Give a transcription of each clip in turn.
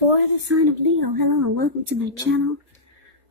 For the sign of Leo, hello and welcome to my channel.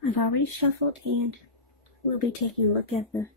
I've already shuffled and we'll be taking a look at the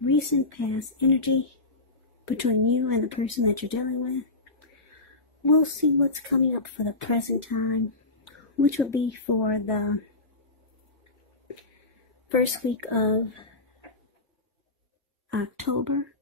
recent past energy between you and the person that you're dealing with. We'll see what's coming up for the present time, which will be for the first week of October.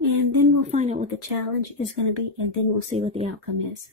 And then we'll find out what the challenge is going to be, and then we'll see what the outcome is.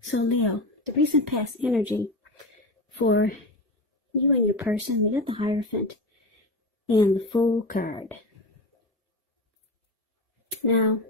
So Leo, the recent past energy for you and your person, we got the Hierophant and the Fool card. Now,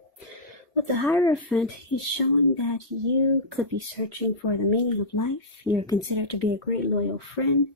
with the Hierophant, he's showing that you could be searching for the meaning of life. You're considered to be a great loyal friend.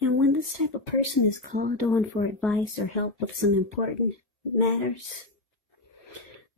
And when this type of person is called on for advice or help with some important matters,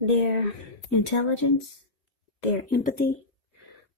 their intelligence, their empathy,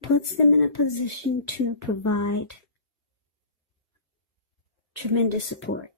puts them in a position to provide tremendous support.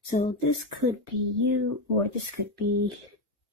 So this could be you, or this could be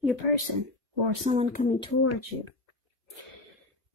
your person, or someone coming towards you.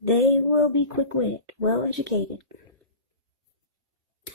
They will be quick-witted, well-educated.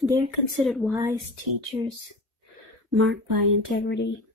They're considered wise teachers, marked by integrity.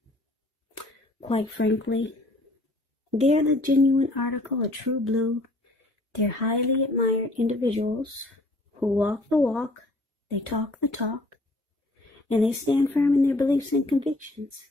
Quite frankly, they're the genuine article, a true blue. They're highly admired individuals who walk the walk, they talk the talk, and they stand firm in their beliefs and convictions.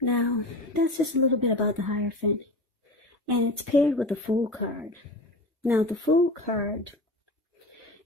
Now, that's just a little bit about the Hierophant, and it's paired with the Fool card. Now, the Fool card,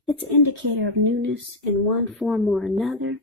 it's an indicator of newness in one form or another.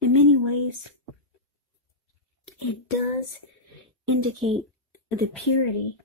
In many ways, it does indicate the purity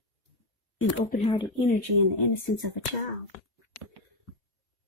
and open-hearted energy and the innocence of a child.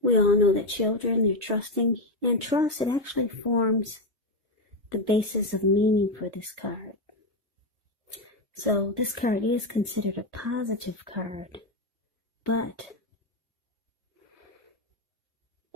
We all know that children, they're trusting, and trust, it actually forms the basis of meaning for this card. So this card is considered a positive card, but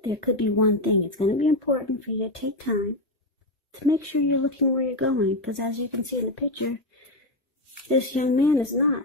there could be one thing. It's going to be important for you to take time to make sure you're looking where you're going, because as you can see in the picture, this young man is not.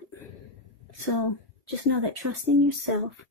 So just know that trusting yourself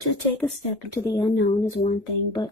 to take a step into the unknown is one thing, but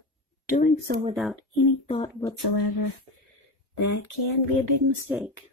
doing so without any thought whatsoever, that can be a big mistake.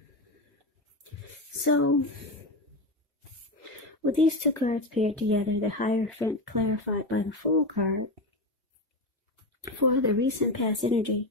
So with these two cards paired together, the Hierophant clarified by the Fool card, for the recent past energy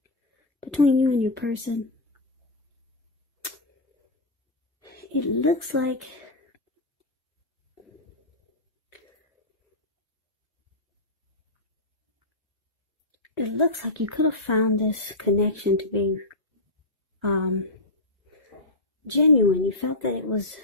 between you and your person, it looks like you could have found this connection to be genuine. You felt that it was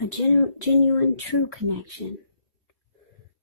a genuine, true connection.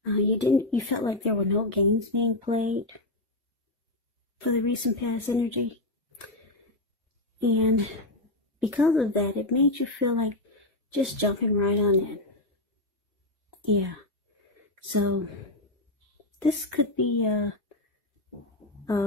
You felt like there were no games being played for the recent past energy. And because of that, it made you feel like just jumping right on in. Yeah. So this could be a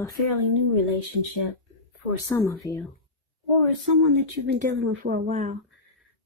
fairly new relationship for some of you, or someone that you've been dealing with for a while.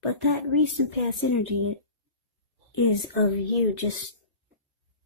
But that recent past energy is of you just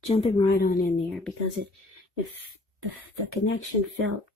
jumping right on in there, because if the connection felt,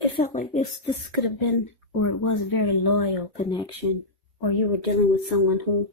it felt like this could have been, or it was a very loyal connection, or you were dealing with someone who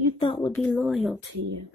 you thought would be loyal to you.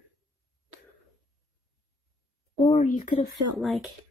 Or you could have felt like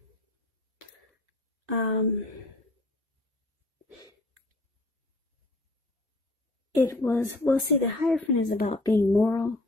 it was, well, see, the Hierophant is about being moral.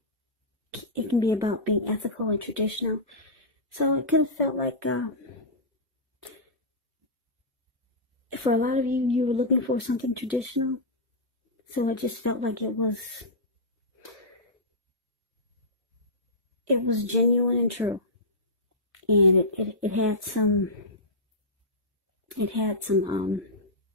It can be about being ethical and traditional. So it could have felt like, for a lot of you, you were looking for something traditional. So it just felt like it was genuine and true. And it had some, what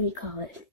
do you call it?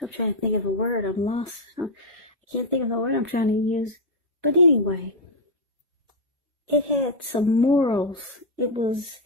I'm trying to think of a word. I'm lost. I can't think of the word I'm trying to use. But anyway, it had some morals. It was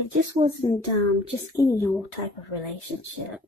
it just wasn't just any old type of relationship.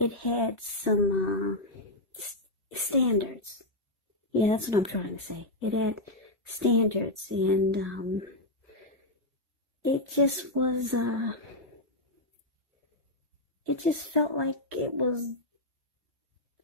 It had some standards. Yeah, that's what I'm trying to say. It had standards, and it just was, it just felt like it was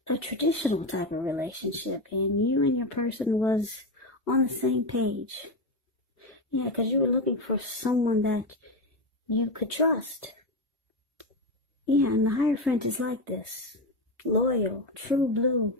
a traditional type of relationship, and you and your person was on the same page. Yeah, because you were looking for someone that you could trust. Yeah, and the Hierophant is like this. Loyal, true blue.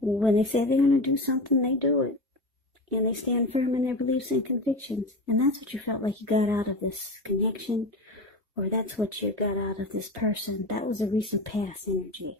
When they say they're going to do something, they do it. And they stand firm in their beliefs and convictions. And that's what you felt like you got out of this connection, or that's what you got out of this person. That was a recent past energy.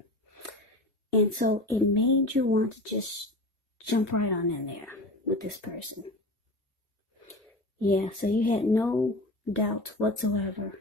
And so it made you want to just jump right on in there with this person. Yeah, so you had no doubt whatsoever,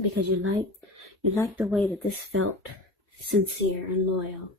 because you liked the way that this felt sincere and loyal.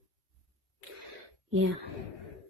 Yeah,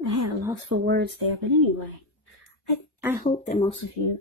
I had a loss for words there, but anyway, I hope that most of you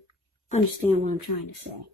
understand what I'm trying to say.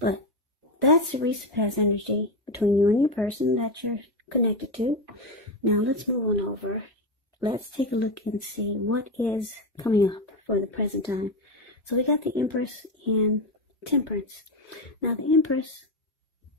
But that's the recent past energy between you and your person that you're connected to. Now let's move on over. Let's take a look and see what is coming up for the present time. So we got the Empress and Temperance. Now the Empress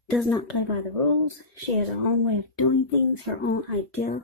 does not play by the rules. She has her own way of doing things, her own idea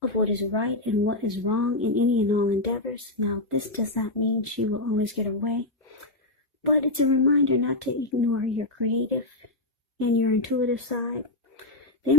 of what is right and what is wrong in any and all endeavors. Now this does not mean she will always get her way, but it's a reminder not to ignore your creative and your intuitive side. The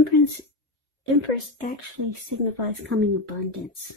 Empress actually signifies coming abundance.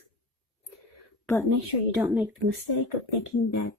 But make sure you don't make the mistake of thinking that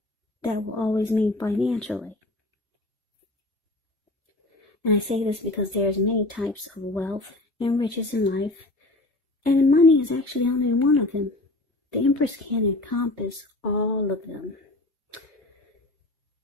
that will always mean financially. And I say this because there's many types of wealth and riches in life, and money is actually only one of them. The Empress can encompass all of them.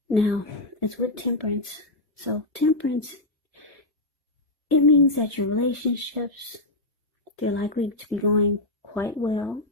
Now, it's with Temperance. So Temperance, it means that your relationships, they're likely to be going quite well,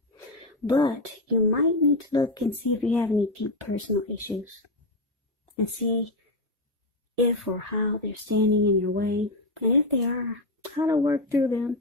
but you might need to look and see if you have any deep personal issues, and see if or how they're standing in your way, and if they are, how to work through them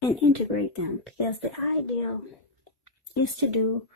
and integrate them, because the ideal is to do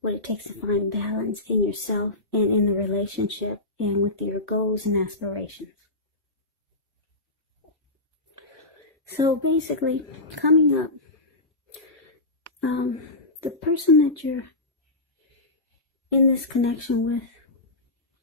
what it takes to find balance in yourself and in the relationship and with your goals and aspirations. So basically, coming up, the person that you're in this connection with,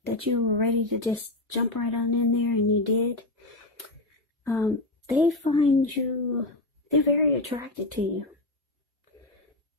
that you were ready to just jump right on in there, and you did, they find you, they're very attracted to you.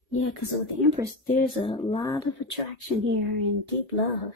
Yeah, because with the Empress, there's a lot of attraction here and deep love.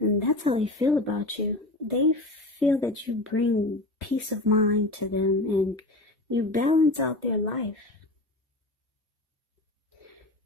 And that's how they feel about you. They feel that you bring peace of mind to them and you balance out their life.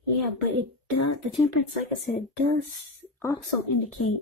Yeah, but it does, the Temperance, like I said, does also indicate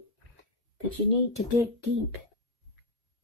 that you need to dig deep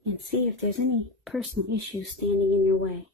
and see if there's any personal issues standing in your way.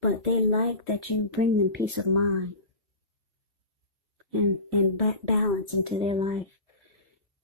But they like that you bring them peace of mind and balance into their life.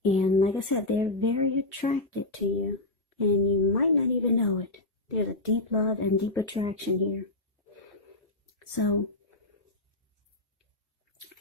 And like I said, they're very attracted to you, and you might not even know it. There's a deep love and deep attraction here. So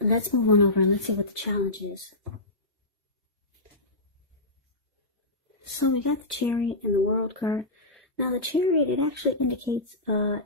let's move on over and let's see what the challenge is. So we got the Chariot and the World card. Now the Chariot, it actually indicates a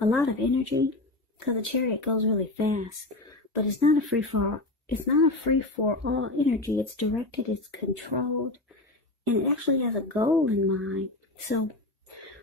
lot of energy, because the Chariot goes really fast, but it's not a free for all energy. It's directed, it's controlled, and it actually has a goal in mind. So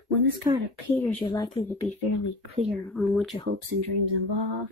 when this card appears, you're likely to be fairly clear on what your hopes and dreams involve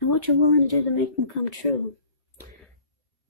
and what you're willing to do to make them come true.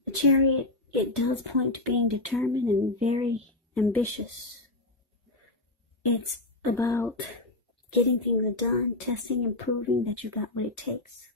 The Chariot, it does point to being determined and very ambitious. It's about getting things done, testing and proving that you got what it takes.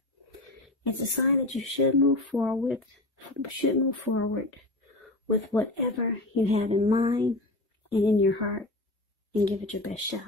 It's a sign that you should move forward with whatever you have in mind and in your heart, and give it your best shot.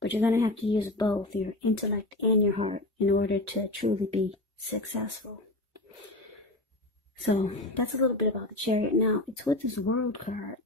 But you're going to have to use both your intellect and your heart in order to truly be successful. So that's a little bit about the Chariot. Now, it's with this World card,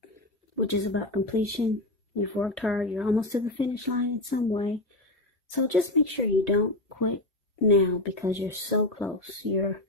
which is about completion. You've worked hard. You're almost to the finish line in some way. So just make sure you don't quit now because you're so close. You're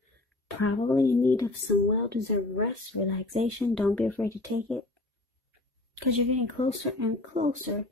probably in need of some well-deserved rest, relaxation. Don't be afraid to take it because you're getting closer and closer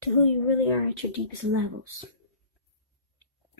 to who you really are at your deepest levels.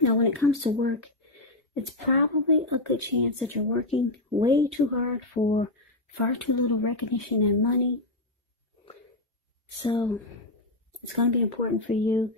Now, when it comes to work, it's probably a good chance that you're working way too hard for far too little recognition and money. So it's going to be important for you,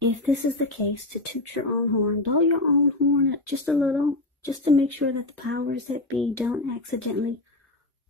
if this is the case, to toot your own horn, blow your own horn just a little, just to make sure that the powers that be don't accidentally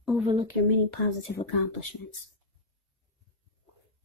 overlook your many positive accomplishments.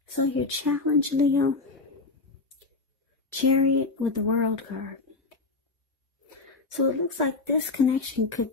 So your challenge, Leo, Chariot with the World card. So it looks like this connection could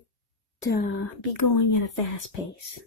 be going at a fast pace.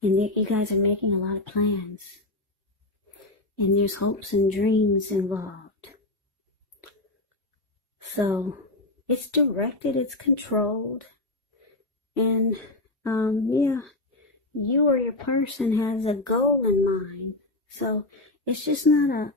And you guys are making a lot of plans. And there's hopes and dreams involved. So it's directed, it's controlled. And yeah, you or your person has a goal in mind. So it's just not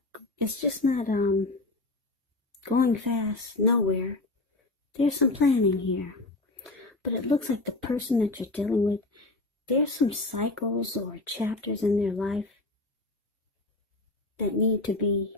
going fast nowhere. There's some planning here. But it looks like the person that you're dealing with, there's some cycles or chapters in their life that need to be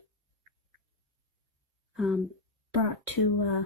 brought to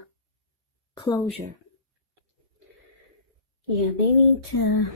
closure. Yeah, they need to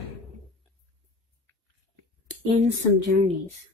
end some journeys,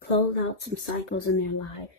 close out some cycles in their life.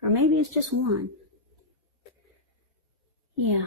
Or maybe it's just one. Yeah,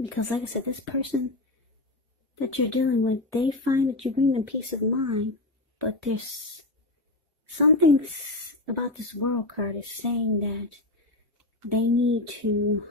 because like I said, this person that you're dealing with, they find that you bring them peace of mind, but there's something about this World card is saying that they need to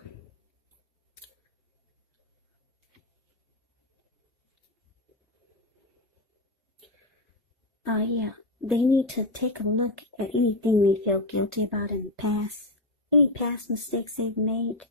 they need to take a look at anything they feel guilty about in the past, any past mistakes they've made,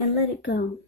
and let it go.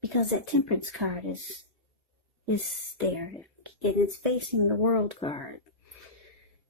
Because that Temperance card is there, and it's facing the World card.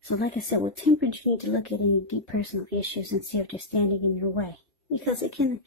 So like I said, with Temperance, you need to look at any deep personal issues and see if they're standing in your way. Because it can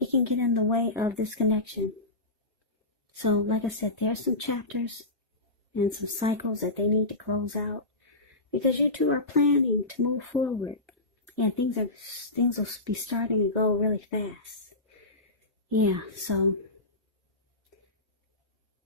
get in the way of this connection. So like I said, there are some chapters and some cycles that they need to close out. Because you two are planning to move forward. And things will be starting to go really fast. Yeah, so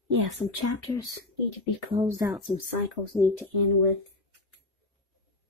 yeah, some chapters need to be closed out. Some cycles need to end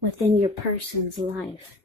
within your person's life.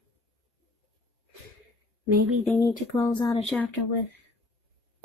Maybe they need to close out a chapter with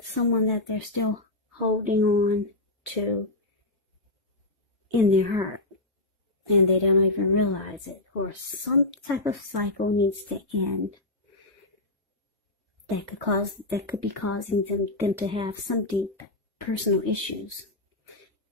someone that they're still holding on to in their heart, and they don't even realize it. Or some type of cycle needs to end that could be causing them to have some deep personal issues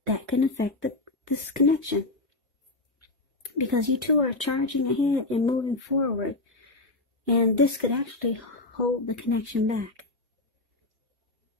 that can affect this connection. Because you two are charging ahead and moving forward, and this could actually hold the connection back.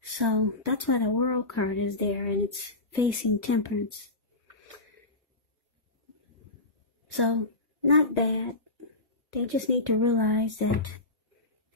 So that's why the World card is there, and it's facing Temperance. So not bad. They just need to realize that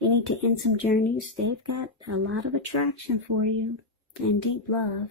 they need to end some journeys. They've got a lot of attraction for you and deep love,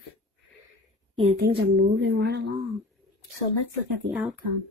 and things are moving right along. So let's look at the outcome.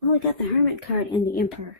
Oh, we got the Hermit card and the Emperor.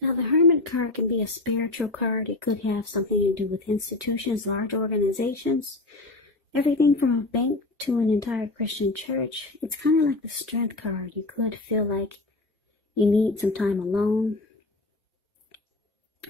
Now, the Hermit card can be a spiritual card. It could have something to do with institutions, large organizations, everything from a bank to an entire Christian church. It's kind of like the Strength card. You could feel like you need some time alone.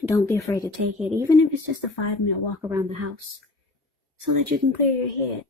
Don't be afraid to take it, even if it's just a 5-minute walk around the house, so that you can clear your head.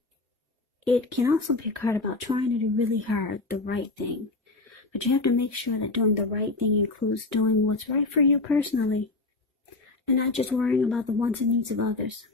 It can also be a card about trying to do really hard the right thing. But you have to make sure that doing the right thing includes doing what's right for you personally, and not just worrying about the wants and needs of others.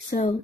So,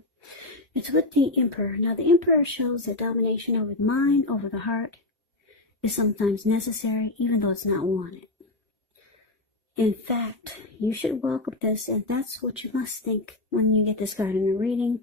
it's with the Emperor. Now, the Emperor shows the domination over the mind, over the heart, is sometimes necessary, even though it's not wanted. In fact, you should welcome this, and that's what you must think when you get this card in a reading.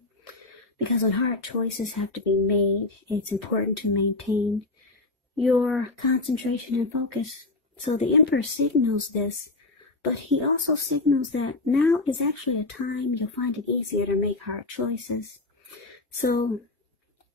Because when hard choices have to be made, it's important to maintain your concentration and focus. So the Emperor signals this, but he also signals that now is actually a time you'll find it easier to make hard choices. So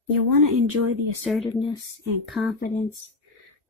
you want to enjoy the assertiveness and confidence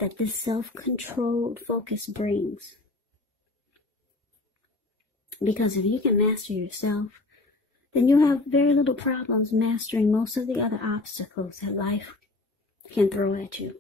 that this self-controlled focus brings. Because if you can master yourself, then you'll have very little problems mastering most of the other obstacles that life can throw at you.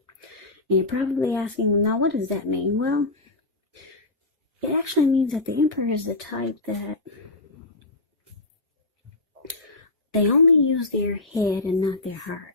And you're probably asking, well, now what does that mean? Well, it actually means that the Emperor is the type that they only use their head and not their heart.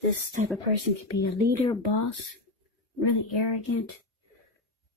This type of person could be a leader, boss, really arrogant.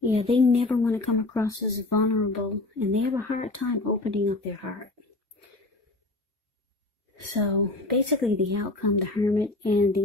Yeah, they never want to come across as vulnerable, and they have a hard time opening up their heart. So basically the outcome, the Hermit, and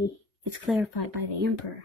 it's clarified by the Emperor.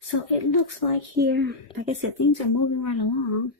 So it looks like here, like I said, things are moving right along.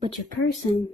But your person,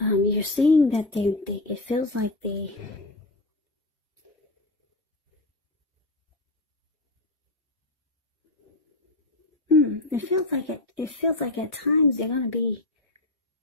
you're seeing that it feels like it feels like at times they're going to be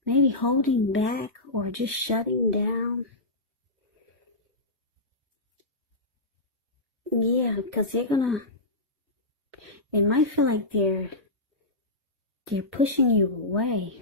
maybe holding back or just shutting down. Yeah, because it might feel like they're pushing you away.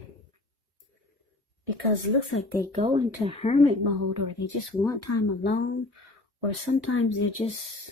Because it looks like they go into hermit mode, or they just want time alone, or sometimes they're just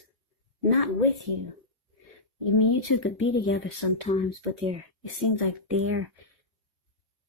not with you. I mean, you two could be together sometimes, but it seems like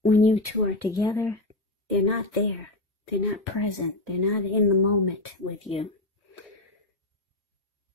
when you two are together, they're not there. They're not present. They're not in the moment with you.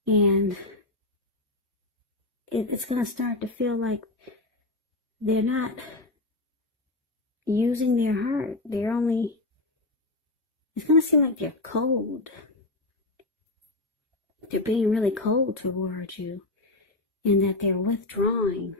And it's going to start to feel like they're not using their heart. It's going to seem like they're cold. They're being really cold towards you, and that they're withdrawing.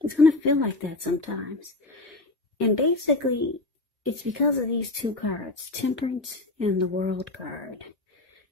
It's going to feel like that sometimes. And basically, it's because of these two cards, Temperance and the World card.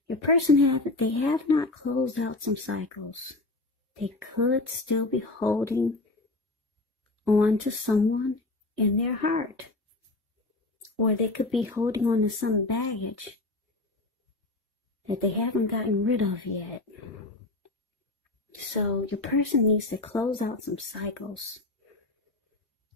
Your person they have not closed out some cycles. They could still be holding on to someone in their heart. Or they could be holding on to some baggage that they haven't gotten rid of yet. So your person needs to close out some cycles,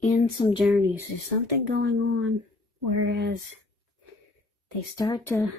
end some journeys. There's something going on, whereas they start to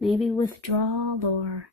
maybe withdraw, or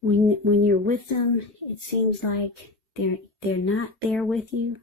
when you're with them, it seems like they're not there with you,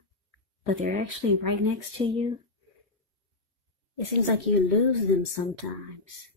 but they're actually right next to you. It seems like you lose them sometimes.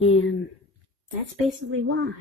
And that's basically why.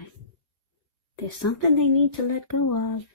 There's something they need to let go of.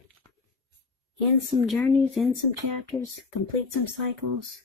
End some journeys, end some chapters, complete some cycles,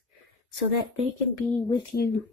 so that they can be with you,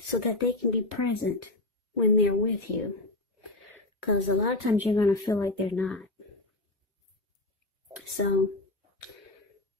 so that they can be present when they're with you. Because a lot of times you're going to feel like they're not. So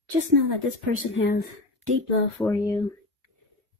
just know that this person has deep love for you.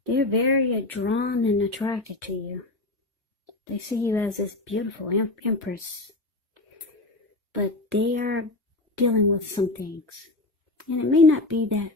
They're very drawn and attracted to you. They see you as this beautiful empress. But they are dealing with some things. And it may not be that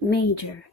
major.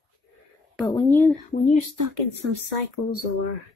But when you're stuck in some cycles or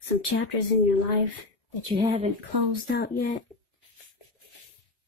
some chapters in your life that you haven't closed out yet,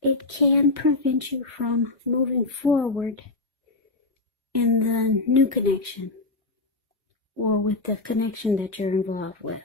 it can prevent you from moving forward in the new connection, or with the connection that you're involved with.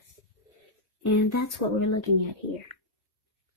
And that's what we're looking at here.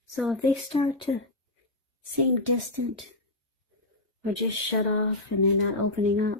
So if they start to seem distant, or just shut off and they're not opening up,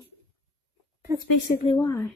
that's basically why.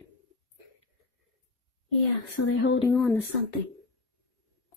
Yeah, so they're holding on to something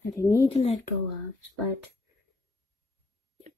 that they need to let go of, but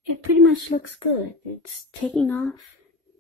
it pretty much looks good. It's taking off.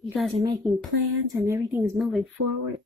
You guys are making plans and everything is moving forward.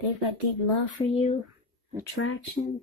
They've got deep love for you, attraction.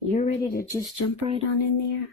You're ready to just jump right on in there.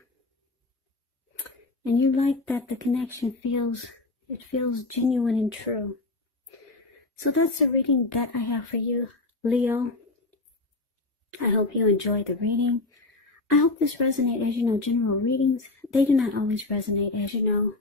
And you like that the connection feels genuine and true. So that's the reading that I have for you, Leo. I hope you enjoyed the reading. I hope this resonates. As you know, general readings, they do not always resonate, as you know.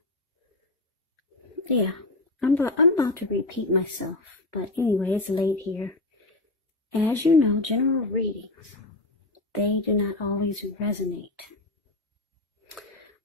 Yeah, I'm about to repeat myself. But anyway, it's late here. As you know, general readings, they do not always resonate.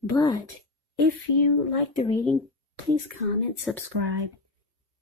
But if you like the reading, please comment, subscribe,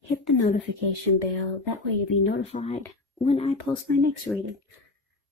hit the notification bell. That way you'll be notified when I post my next reading.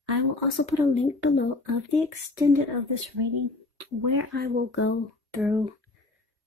I will also put a link below of the extended of this reading where I will go through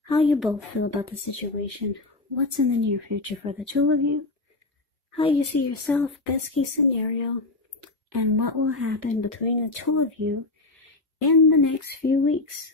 how you both feel about the situation, what's in the near future for the two of you, how you see yourself, best case scenario, and what will happen between the two of you in the next few weeks.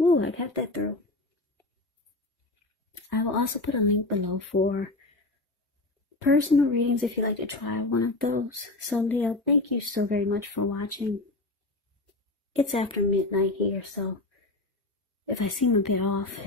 Ooh, I got that through. I will also put a link below for personal readings if you'd like to try one of those. So Leo, thank you so very much for watching. It's after midnight here, so if I seem a bit off,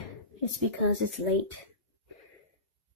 it's because it's late.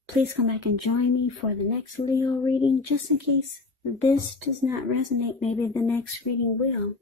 Please come back and join me for the next Leo reading, just in case this does not resonate. Maybe the next reading will.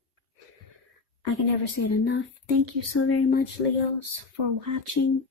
I can never say it enough. Thank you so very much, Leos, for watching.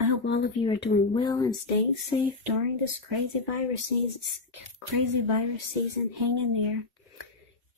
I hope all of you are doing well and staying safe during this crazy virus season. Hang in there.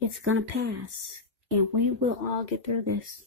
It's gonna pass, and we will all get through this.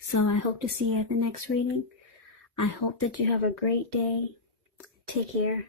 So I hope to see you at the next reading. I hope that you have a great day. Take care.